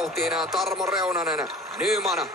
vauhtiin. Tarmo Reunanen, Nyman.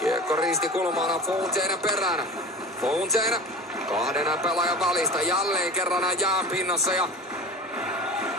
Kiekko ristikulmana Fontaine perään. Fontaine 2 pelaajan välistä jälleen kerran jään pinnassa ja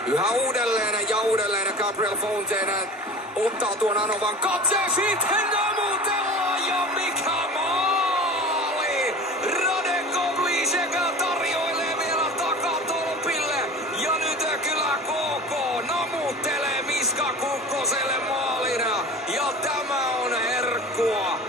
yhä uudelleen Gabriel Fontaine ottaa tuon anovan katseen, sitten namutellaan ja mikä maali! Radek Oblíček tarjoilee vielä takatolpille ja nyt kyllä KK namuttelee Miska Kukkoselle maalina ja tämä on herkkua.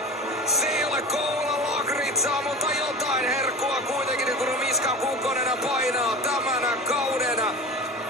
Se ei ole Kouvolan lakritsaa, mutta jotain herkkua kuitenkin, kun Miska Kukkonen painaa tämän kauden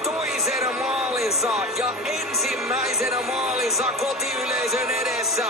toisen maalinsa ja ensimmäisenä maalinsa kotiyleisön edessä.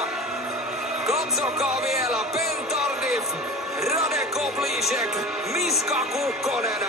Katsokaa vielä, Ben Tardif, Radek Oblíček, Miska Kukkonen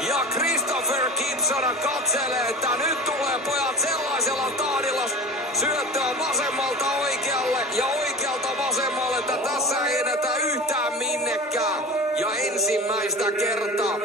ja Christopher Gibson katselee, että nyt tulee pojat sellaisella tahdilla syöttöä vasemmalta oikealle ja oikealta vasemmalle, että tässä ei ennetä yhtään minnekään. Ja ensimmäistä kertaa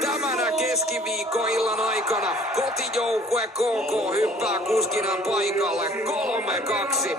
tämänä keskiviikkoillan aikana kotijoukkue KK hyppää kuskinan paikalle 3-2.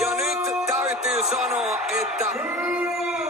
Ja nyt täytyy sanoa, että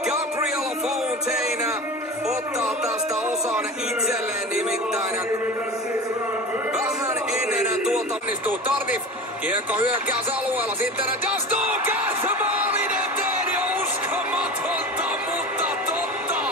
Gabriel Fontaine ottaa tästä osan itselleen, nimittäin vähän ennen tuolta onnistuu Tardif. Kiekko hyökkäysalueella, sitten Daston kääntä maalin eteen ja uskomatonta, mutta totta.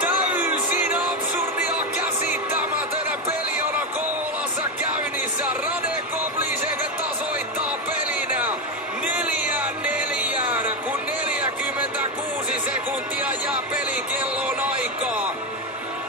Täysin absurdia, käsittämätönä peli on Kouvolassa käynnissä. Radek Oblíček tasoittaa pelinä 4-4, kun 46 sekuntia jää pelikelloon aikaa.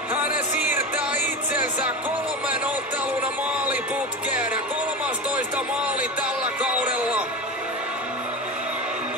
Hän siirtää itsensä 3 ottelun maaliputkeen. 13 maali tällä kaudella.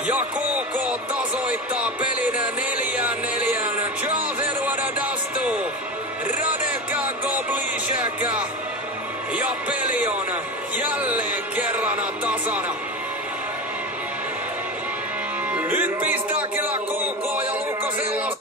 Ja KK tasoittaa pelin 4-4. Charles-Edouard Daston, Radek Oblíček. Ja peli on jälleen kerran tasana. Nyt pistää kyllä KK ja Lukkosella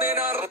niin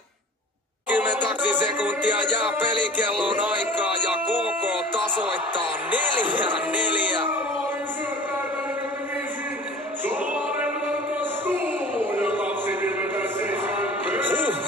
10 sekuntia jää pelikelloon aikaa ja KK tasoittaa 4-4.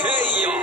Heija!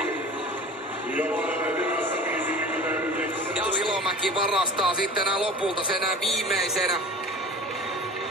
Ja Ilomäki varastaa sitten lopulta sen viimeisenä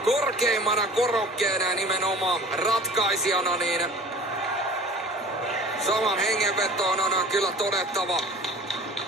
korkeimmana korokkeena nimenomaan ratkaisijana, niin saman hengenvetoon on kyllä todettava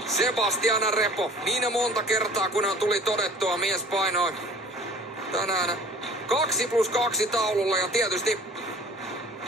Sebastian Repo. Niin monta kertaa kun on tuli todettua, mies painoi tänään 2+2 taululla ja tietysti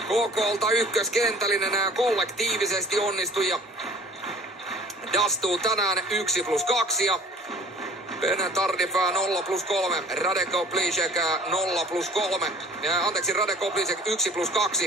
KK:lta ykköskentällinen kollektiivisesti onnistui ja Daston tänään 1+2 ja Ben Tardif 0+3, Radek Oblíček 0+3, Radek Oblíček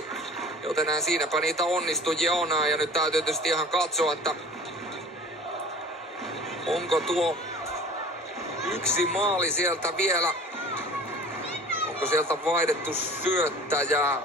1+2, joten siinäpä niitä onnistujia on. Ja nyt täytyy tietysti ihan katsoa, että onko tuo yksi maali sieltä vielä, onko sieltä vaihdettu syöttäjää.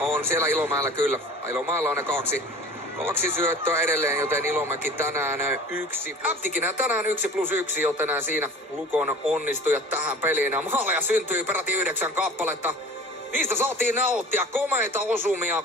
On siellä Ilomäellä kyllä. Ilomäellä on ne kaksi syöttöä edelleen, joten Ilomäki tänään 1. Äptikin tänään 1+1, joten siinä Lukon onnistujat tähän peliin. Maaleja syntyi peräti 9 kappaletta. Niistä saatiin nauttia komeita osumia.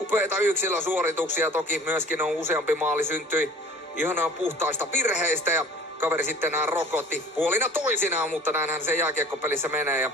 Upeita yksilösuorituksia, toki myöskin on useampi maali syntyi ihanaa puhtaista virheistä ja kaveri sitten rokotti puolina toisinaan, mutta näinhän se jääkiekkopelissä menee ja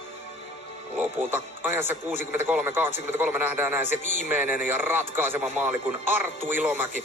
lopulta ajassa 63-23 nähdään näin se viimeinen ja ratkaiseva maali, kun Arttu Ilomäki